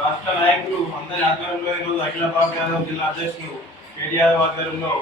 రాష్ట్ర నాయకులు అందరి ఆధ్వర్యంలో ఈరోజు అఖిల భారత యాదవ్ జిల్లా అధ్యక్షులు కేటీఆర్ ఆధ్వర్యంలో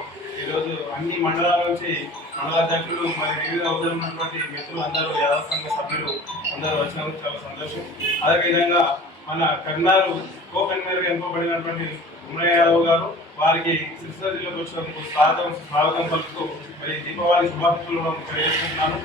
ఈరోజు అన్ని మండలాల నుంచి మండల అధ్యక్షులు మరి వివిధ హోదాలు ఉన్నటువంటి మిత్రులు అందరూ యాదవ్ సంఘ సభ్యులు అందరూ వచ్చినందుకు చాలా సంతోషం. అదేవిధంగా మన కర్నారు కో కన్వీనర్గా ఎన్నుకోబడినటువంటి ఉమరయ్య యాదవ్ గారు వారికి సిరిసిల్ల జిల్లాకు వచ్చినందుకు స్వాగతం పలుకుతూ మరి దీపావళి శుభాకాంక్షలు తెలియజేసుకుంటున్నాను.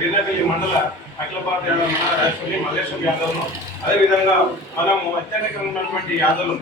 వీరపల్లి మండల అఖిల భారత యాదవ్ మండల అధ్యక్షుడిని మల్లేశ్వర్ యాదవ్ను, అదేవిధంగా మనము అత్యధికంగా ఉన్నటువంటి యాదవులు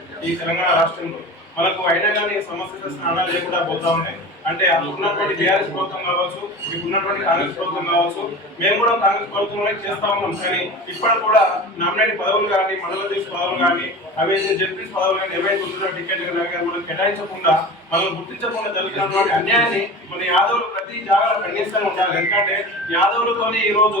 ఈ తెలంగాణ రాష్ట్రంలో మనకు అయినా కానీ సమస్యలు స్నానాలు లేకుండా పోతా ఉన్నాయి. అంటే ఉన్నటువంటి టీఆర్ఎస్ ప్రభుత్వం కావచ్చు, మీకు ఉన్నటువంటి కాంగ్రెస్ ప్రభుత్వం కావచ్చు, మేము కూడా కాంగ్రెస్ ప్రభుత్వంలో చేస్తా ఉన్నాం. కానీ ఇప్పటికి కూడా నామినేట్ పదవులు కానీ, మండల అధ్యక్ష పదవులు కానీ, అవి జడ్పీస్ పదవులు కానీ, ఏవైతే ఉంటున్న టికెట్లు కానీ మనం కేటాయించకుండా, మనం గుర్తించకుండా జరుగుతున్నటువంటి అన్యాయాన్ని మన యాదవులు ప్రతి జాగాలో ఖండిస్తూనే ఉండాలి. ఎందుకంటే యాదవులతోనే ఈ రోజు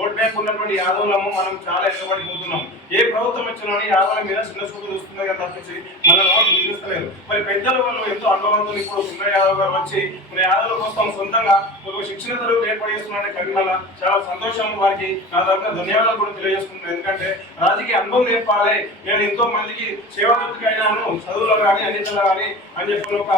ఓట్ బ్యాంక్ ఉన్నటువంటి యాదవులము మనం చాలా ఎక్కబడిపోతున్నాం. ఏ ప్రభుత్వం వచ్చినా యాదవుల మీద చిన్న చూపు చూస్తుంది కదా తప్పించి మనల్ని గుర్తిస్తలేదు. మరి పెద్దలు వాళ్ళు ఎంతో అనుభవంతో ఇప్పుడు ఉమరయ్య యాదవ్ గారు వచ్చి మన యాదవుల కోసం సొంతంగా ఒక శిక్షణ తరగతి ఏర్పాటు చేస్తున్నట్టు కరీంనగర్ చాలా సంతోషం. వారికి నా తరఫున ధన్యవాదాలు కూడా తెలియజేస్తున్నాను. ఎందుకంటే రాజకీయ అనుభవం నేర్పాలి, నేను ఎంతో మందికి సేవా వృత్తికి అయినాను, చదువులో కానీ అన్నింటిలో కానీ అని చెప్పిన ఒక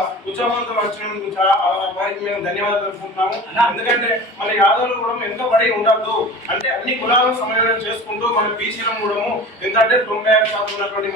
ఉత్సాహంతో వచ్చినందుకు చాలా వారికి మేము ధన్యవాదాలు తెలుపుకుంటున్నాము. ఎందుకంటే మన యాదవులు కూడా ఎంతో పడి ఉండద్దు, అంటే అన్ని కులాలను సమన్వయం చేసుకుంటూ మన బీసీలను కూడా ఎందుకంటే 95% ఉన్నటువంటి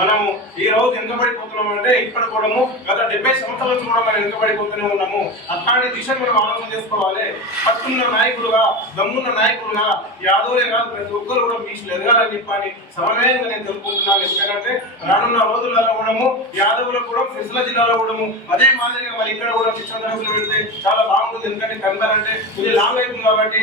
మనము ఈ రోజు వెనుకబడిపోతున్నాం. అంటే ఇప్పుడు కూడా గత 70 సంవత్సరాల నుంచి కూడా మనం వెనుకబడిపోతూనే ఉన్నాము. అట్లాంటి దిశను మనం ఆలోచన చేసుకోవాలి. పట్టున్న నాయకులుగా, దమ్మున్న నాయకులుగా యాదవులే కాదు ప్రతి ఒక్కరు కూడా బీసీలు ఎదగాలని చెప్పని సమన్వయంగా నేను తెలుపుకుంటున్నాను. ఎందుకంటే రానున్న రోజులలో కూడా యాదవులకు కూడా సిరిసిల్ల జిల్లాలో కూడా అదే మాదిరిగా మరి ఇక్కడ కూడా శిక్షణ తరగతులు పెడితే చాలా బాగుంటుంది. ఎందుకంటే కరీంనగర్ అంటే కొంచెం లాంగ్ అవుతుంది కాబట్టి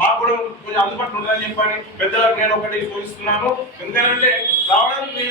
మాకు కూడా కొంచెం అందుబాటులో ఉంటుందని చెప్పని పెద్దలకు నేను ఒకటి సూచిస్తున్నాను. ఎందుకంటే రావడానికి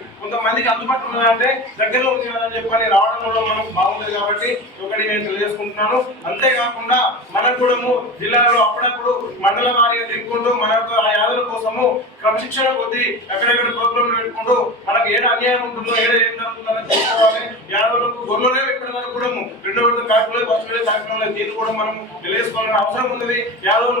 కొంతమందికి అందుబాటులో ఉన్నదంటే దగ్గరలో ఉంది అని చెప్పని రావడం వల్ల మనకు బాగుంటుంది కాబట్టి ఒకటి నేను తెలియజేసుకుంటున్నాను. అంతేకాకుండా మనకు కూడా జిల్లాలో అప్పుడప్పుడు మండల వారీగా తిరుగుకుంటూ మనకు ఆ యాదవుల కోసము క్రమశిక్షణ కొద్ది ఎక్కడెక్కడ ప్రోగ్రాంలు పెట్టుకుంటూ మనకు ఏదో అన్యాయం ఉంటుందో ఏదో ఏం జరుగుతుందని తెలుసుకోవాలి. యాదవులకు గొర్రెలే ఇక్కడ వరకు కూడా 2 విడత కార్యక్రమాలు, 10 విడత కార్యక్రమాలు దీన్ని కూడా మనం తెలియజేసుకోవాలని అవసరం ఉంది. యాదవులు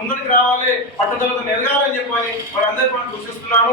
ముందుకు రావాలి, పట్టుదలతో ఎదగాలని చెప్పని వారందరికీ మనం సూచిస్తున్నాను.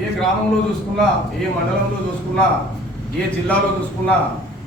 ఏ గ్రామంలో చూసుకున్నా, ఏ మండలంలో చూసుకున్నా, ఏ జిల్లాలో చూసుకున్నా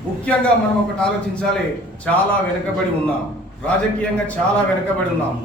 ముఖ్యంగా మనం ఒకటి ఆలోచించాలి. చాలా వెనుకబడి ఉన్నాం, రాజకీయంగా చాలా వెనుకబడి ఉన్నాం.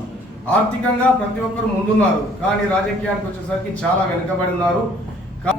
ఆర్థికంగా ప్రతి ఒక్కరు ముందున్నారు, కానీ రాజకీయానికి వచ్చేసరికి చాలా వెనుకబడి ఉన్నారు.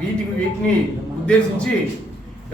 వీటిని ఉద్దేశించి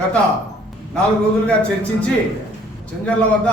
గత 4 రోజులుగా చర్చించి చెంజర్ల వద్ద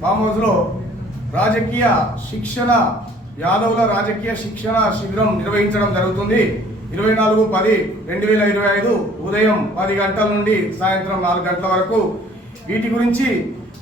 ఫామ్ హౌస్లో రాజకీయ శిక్షణ, యాదవుల రాజకీయ శిక్షణ శిబిరం నిర్వహించడం జరుగుతుంది. 24/10/2025 ఉదయం 10 గంటల నుండి సాయంత్రం 4 గంటల వరకు. వీటి గురించి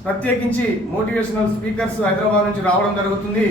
ప్రత్యేకించి మోటివేషనల్ స్పీకర్స్ హైదరాబాద్ నుంచి రావడం జరుగుతుంది.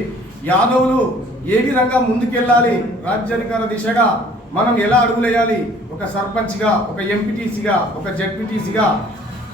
యాదవులు ఏ విధంగా ముందుకెళ్ళాలి, రాజ్యాధికార దిశగా మనం ఎలా అడుగులేయాలి, ఒక సర్పంచ్గా, ఒక ఎంపీటీసీగా, ఒక జెడ్పీటీసీగా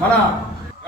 మన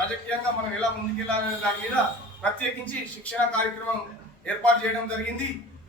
రాజకీయంగా మనం ఎలా ముందుకెళ్ళాలనే దాని మీద ప్రత్యేకించి శిక్షణ కార్యక్రమం ఏర్పాటు చేయడం జరిగింది.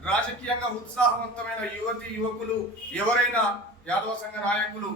రాజకీయంగా ఉత్సాహవంతమైన యువతి యువకులు ఎవరైనా యాదవ సంఘ నాయకులు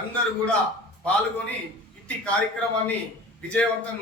అందరూ కూడా పాల్గొని ఇట్టి కార్యక్రమాన్ని విజయవంతం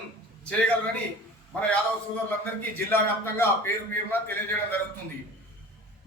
చేయగలరని మన యాదవ సోదరులందరికీ జిల్లా వ్యాప్తంగా పేరు పేరున తెలియజేయడం జరుగుతుంది.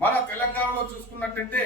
మన తెలంగాణలో చూసుకున్నట్టయితే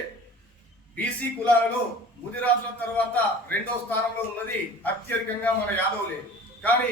బీసీ కులాలలో ముదిరాజుల తర్వాత 2వ స్థానంలో ఉన్నది అత్యధికంగా మన యాదవులే. కానీ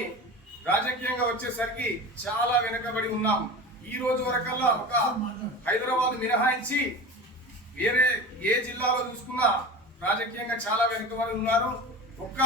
రాజకీయంగా వచ్చేసరికి చాలా వెనుకబడి ఉన్నాం. ఈ రోజు వరకల్లా ఒక హైదరాబాద్ మినహాయించి వేరే ఏ జిల్లాలో చూసుకున్నా రాజకీయంగా చాలా వెనుకబడి ఉన్నారు. ఒక్క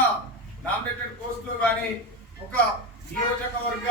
నామినేటెడ్ పోస్టులు కానీ, ఒక నియోజకవర్గ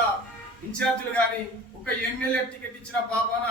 ఇన్ఛార్జీలు కానీ, ఒక ఎమ్మెల్యే టికెట్ ఇచ్చిన పాపాన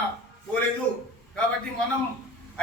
పోలేదు. కాబట్టి మనం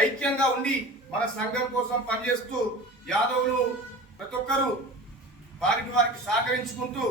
ఐక్యంగా ఉండి మన సంఘం కోసం పనిచేస్తూ యాదవులు ప్రతి ఒక్కరూ వారికి సహకరించుకుంటూ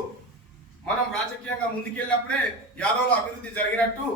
మనం రాజకీయంగా ముందుకెళ్ళినప్పుడే యాదవుల అభివృద్ధి జరిగినట్టు.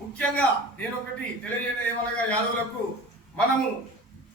ముఖ్యంగా నేను ఒకటి తెలియజేయడం ఏమనగా యాదవులకు, మనము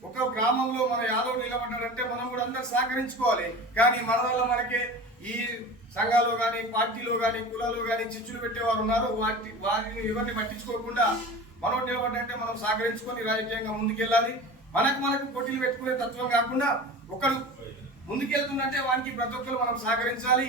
ఒక గ్రామంలో మన యాదవులు నిలబడ్డారంటే మనం కూడా అందరూ సహకరించుకోవాలి. కానీ మన వల్ల మనకే ఈ సంఘాలు కానీ, పార్టీలో కానీ, కులాలు కానీ చిచ్చులు పెట్టేవారు ఉన్నారు. వారిని ఎవరిని పట్టించుకోకుండా మనం నిలబడ్డంటే మనం సహకరించుకొని రాజకీయంగా ముందుకెళ్ళాలి. మనకు పోటీలు పెట్టుకునే తత్వం కాకుండా ఒకరు ముందుకెళ్తుందంటే వానికి ప్రతి ఒక్కరు మనం సహకరించాలి.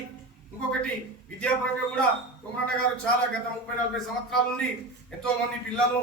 ఇంకొకటి విద్యాపరంగా కూడా కుమరన్న గారు చాలా గత 30-40 సంవత్సరాల నుండి ఎంతో మంది పిల్లలను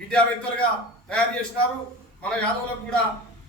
విద్యావేత్తలుగా తయారు చేసినారు. మన యాదవులకు కూడా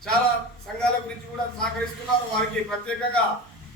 చాలా సంఘాల గురించి కూడా సహకరిస్తున్నారు. వారికి ప్రత్యేకంగా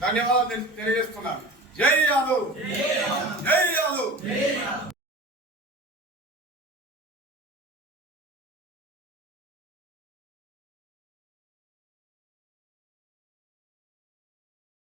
ధన్యవాదాలు తెలియజేస్తున్నారు. జై యాదవ్, జై యాదవ్.